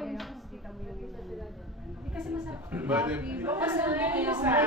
Kita mo yung kasi masarap.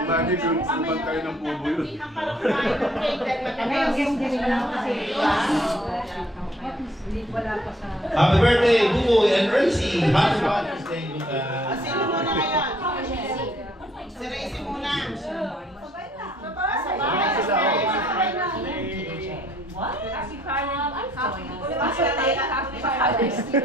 Bakit kung kayo ng pubo yun? Wala pa sa... Happy birthday, Buboy and Racy! Happy Father's Day, Lucas! Sino muna ngayon? Si Racy muna.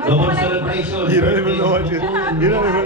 Double celebration. You don't even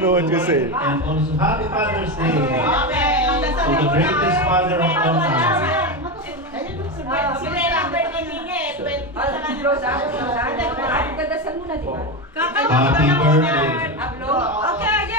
know what you say. And also Happy Father's Day to the greatest father of all time. Happy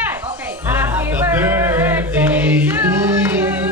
birthday. Happy birthday to you.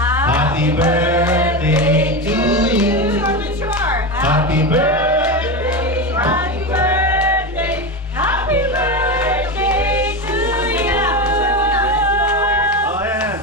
Happy birthday to you. Happy birthday. Happy birthday. Happy birthday to you. Oh, yeah.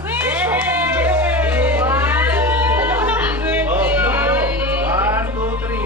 One, two, three.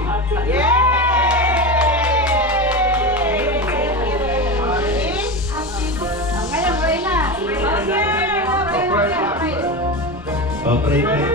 Oh, pray, pray.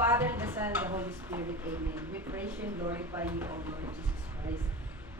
Father, the Son, the Holy Spirit, Amen. We praise you and glorify you, O Lord Jesus Christ.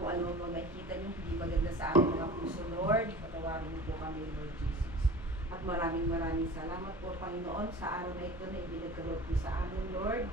Kung ano mo nakikita niyo, hindi maganda sa aming mga puso, Lord, patawarin niyo po kami, Lord Jesus. At maraming salamat po, Panginoon, sa araw na ito na ibinagkaloob po sa amin, Lord.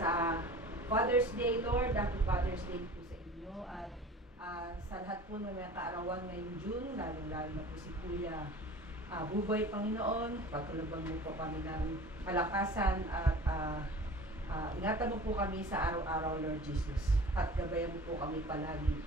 Sa Father's Day, Lord, Happy Father's Day po sa inyo. At sa lahat po ng mga kaarawan ngayong June, lalo-lalo na po si Kuya Buboy, Panginoon, patulabang mo po kami ng kalakasan at ingatan mo po kami sa araw-araw, Lord Jesus. At gabayan mo po kami palagi,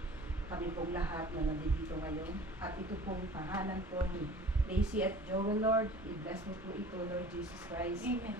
kami pong lahat na nandito ngayon. At ito pong tahanan po ni Lacy at Joel, Lord. I-bless mo po ito, Lord Jesus Christ. Amen.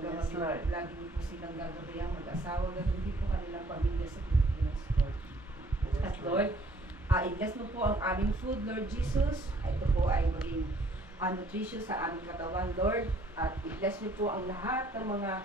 Yes, Lord. Lagi niyo po silang gagabayang mag-asawa, ganun din po kanilang pamilya sa Pilipinas, Lord. At Lord, i-bless mo po ang aming food, Lord Jesus. Ito po ay maging nutritious sa aming katawan, Lord. At i-bless niyo po ang lahat ng mga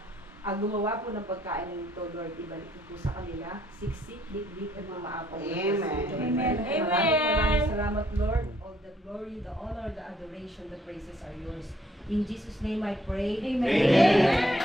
gumawa po ng pagkain ng ito, Lord. Ibalik niyo po sa kanila, siksik, big at maapang. Amen. Amen. Maraming salamat, Lord. All the glory, the honor, the adoration, the praises are yours. In Jesus' name I pray. Amen. Amen.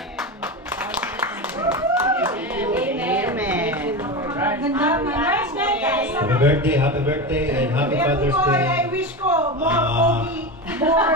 Happy birthday, and happy Father's Day. I wish ko more pogi. More.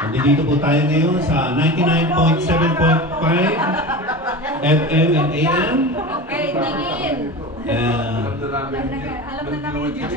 Nandito po tayo ngayon sa 99.7.5 FM and AM. Okay, tingin. And Alam na namin yung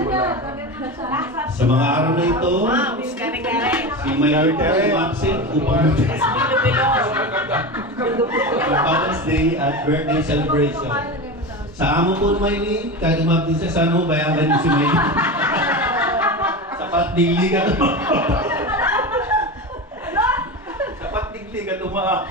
sa mga araw na ito, si Mayor po ay absent upang Father's Day at birthday celebration. Sa amo po naman yun, kahit umabdin siya, sana mo bayagan niyo si Mayor. Sapat digli ka Sapat digli ka tumaak.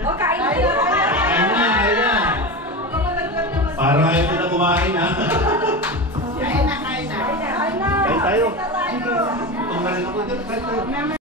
O, kain